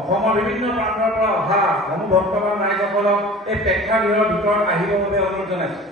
অসমৰ বিভিন্ন প্ৰান্তৰ পৰা অহা সমূহ ভক্তবান ৰাইজসকলক এই প্ৰেক্ষাগৃহৰ ভিতৰত আহিবৰ বাবে অনুৰোধ জনাইছোঁ।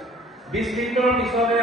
20 মিনিটৰ পিছতে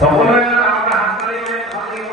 সকলোৱে আমাৰ হাততালিৰে ভাল লাগিব।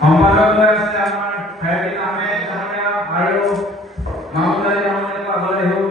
সম্পাদক হৈ আছে আমাৰ ফাইজিল আহমেদ ডাঙৰীয়া আৰু মাহমুদ আলী ডাঙৰীয়াক আগলৈ আহিব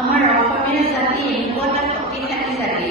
আমাৰ অসমীয়া জাতি এনেকুৱা এটা শক্তিশালী জাতি,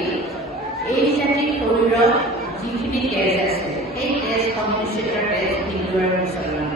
এই জাতিৰ শৰীৰত যিখিনি তেজ আছে সেই তেজ কমিউনিষ্টৰ তেজ হিন্দু আৰু মুছলমান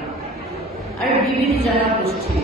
আৰু বিভিন্ন জনগোষ্ঠী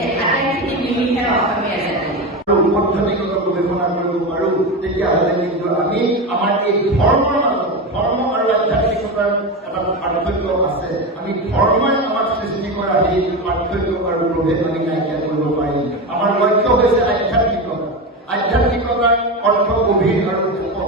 এই আটাইখিনি মিলিহে অসমীয়া জাতি। উদ্বোধনীগত গৱেষণা কৰিব পাৰোঁ, তেতিয়াহ'লে কিন্তু আমি আমাৰ এই ধৰ্মৰ মাজত ধৰ্ম আৰু আধ্যাত্মিকতাৰ এটা পাৰ্থক্য আছে। আমি ধৰ্মই আমাক সৃষ্টি কৰা সেই পাৰ্থক্য আৰু প্ৰভেদ আমি নাইকিয়া কৰিব পাৰিম। আমাৰ লক্ষ্য হৈছে আধ্যাত্মিকতা। আধ্যাত্মিকতাৰ অৰ্থ গভীৰ আৰু ওখ।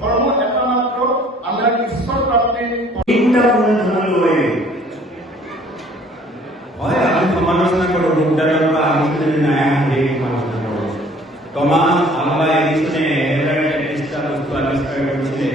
ধৰ্ম এটা মাত্ৰ আমাৰ ঈশ্বৰ প্ৰাপ্তিৰ তিনিটা মূল ধৰ্ম লৈ হয় আমি সমালোচনা কৰোঁ, বুদ্ধাৰ পৰা আমি নাই সমালোচনা কৰোঁ। টমাছ আলভা এডিছনে 1033টা বস্তু আৱিষ্কাৰ কৰিছিলে।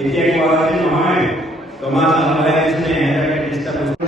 এতিয়া কোৱা হৈছে নহয়, টমাছ আলভা এডিছনে 1033টা বস্তু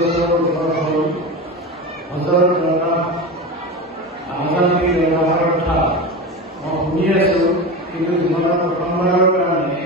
মই শুনি আছো, কিন্তু জীৱনৰ প্ৰথমবাৰৰ কাৰণে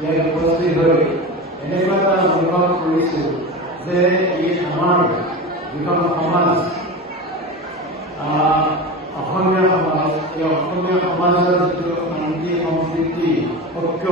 ইয়াত উপস্থিত হৈ এনেকুৱা এটা অনুভৱ কৰিছোঁ যে এই আমাৰ যিখন সমাজ, অসমীয়া সমাজ, এই অসমীয়া সমাজৰ যিটো শান্তি সম্প্ৰীতি সত্য,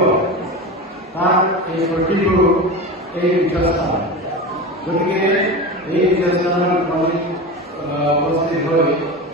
তাৰ এই প্ৰতিটো এই পীঠস্থান। গতিকে এই পীঠস্থানত মই উপস্থিত হৈ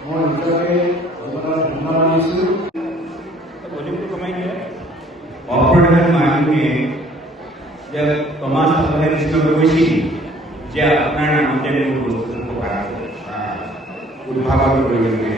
মই নিজকে জীৱনত ধন্য মানিছোঁ। অপ্ৰধান মানুহে যে টমাছ আলভা এডিছনে কৈছিল যে আপোনাৰ নামতে মোৰ বস্তু উদ্ভাৱন কৰিব।